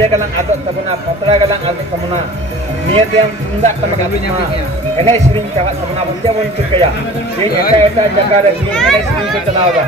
dia galang adot tabuna patra galang adot tabuna niat yang tunda tamak aduna enai sering cakap tabuna bocah pun cekaya ini eta jaga ini enai sering tu celawa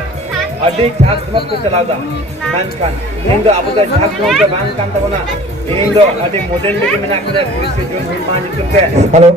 adik jahak semak tu celawa mankan ini do abu dah jahak semak tu mankan tabuna ini do adik modern lagi menak kita polisi jom hulman itu ke halo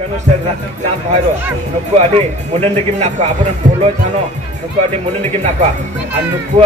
kanu serah jam baharu nuku ade modern lagi menak apa apuran polo chano nuku ade modern lagi menak apa nuku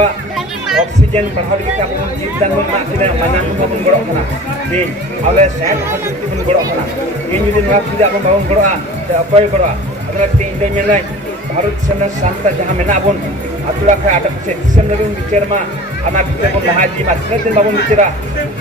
oksigen berhari kita pun jidan pun mak kita manang pun gorok kana ini awal sehat pun gorok kana ini jadi nak tidak pun bangun gorok apa yang gorok adalah Indonesia lain Bharat sana santa jangan menak pun atulah kaya ada persen senarung bicara mah anak kita pun haji mas nanti bangun bicara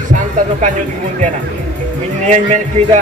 santa nukanyo di pun dia na ini yang kita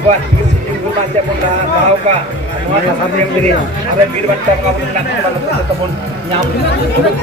apa sejumlah macam pun dah tahu kah nuan apa yang jadi ada bir macam kau pun nak kita pun nyam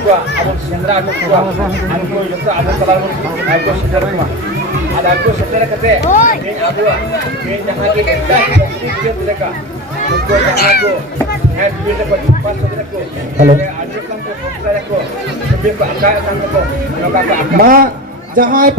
gua abang sendra gua aku juga ada kalau aku sedar mah ada aku sedar kata ini aku ini jangan kita sedikit mereka gua jangan aku head bir dapat pas sedar aku halo ada kan tu sedar aku lebih agak kan tu nak ma jangan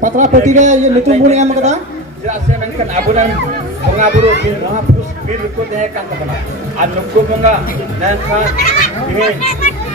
patra peti dia yang itu muni am kata jelas saya menkan abunan pengaburu di mahapus bir ko dekan tabana anu ko bunga nanka ini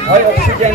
oi oksigen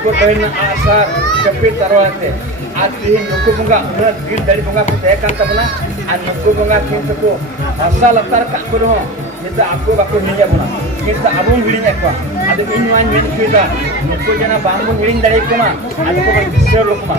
ko tahin asa kapit tarwate ati nuku bunga berat bir dari bunga ko dekan tabana anu ko bunga kintu ko asal tar ka ko ho kita aku baku niya buna kita abun hilinya ko ada inwan men kita nuku jana bangun hiling dari ko ma anu ko bisir lo ko ma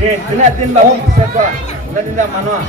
ye din bangun bisir ko Nanti mana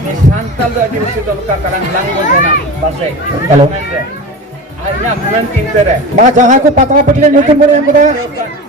ni santal dah di situ luka karang langgo jana pasai. Halo. Akhirnya bulan tintere. ma jangan ko patra peti yang itu muni am kata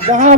jangan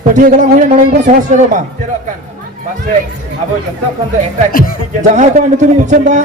peti galang hoye nolong ko sahas karo ma Terokan pasai abo jatuh kondo ekak. jangan ko anu tu ucen da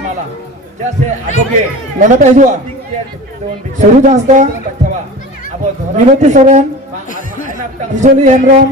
Jase abo ke. mana pe jua Suri Dasda abo Minati Soren Dijoli Hemrom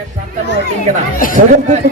Santa mo holding kana. Soren Tutu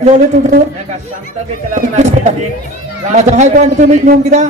Joli Tutu Santa ke cala building. ma jangan ko anu tu nyom kita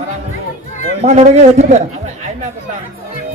ma norege heti pe Aina kata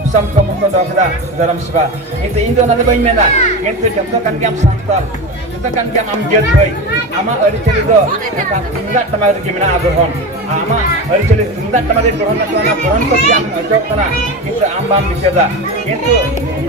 samka mundo dokda dalam sebab itu Indo nanti bayi mana itu jatuh kan kiam santal itu kan kiam amjad bayi ama hari ceri do kan tinggal tempat gimana abraham ama hari ceri tinggal tempat abraham itu anak abraham tu kiam ajak tanah itu ambam bicara itu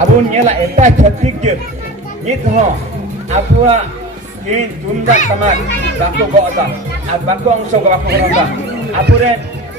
abun nyela eta chatik je itu ho apua ini tinggal tempat baku bawa baku angso baku bawa apure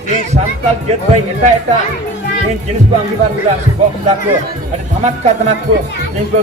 ini santal jad bayi eta ini jenis ko ang gibar bila sebab aku ada tamakku ini ko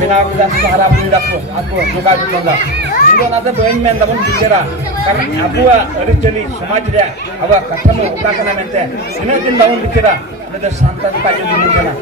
bina bila seharap bila aku juga dikonda Indo nada bayin men namun bicara karena aku ada jeli samaj dia aku ketemu ukakana mente ini din namun bicara ada santai kayu di mana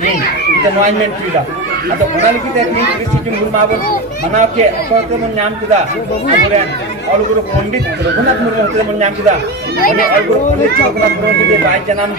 ini kita noain men tidak atau kenal kita ini kristi jumhur mabun mana ke apa tu menyam kita kemudian all guru pondit Raghunath Murmu itu menyam kita ini all guru pondit Raghunath Murmu kita baik janam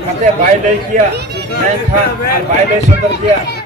kata baik lagi kia, naik kah, baik lagi sodar kia.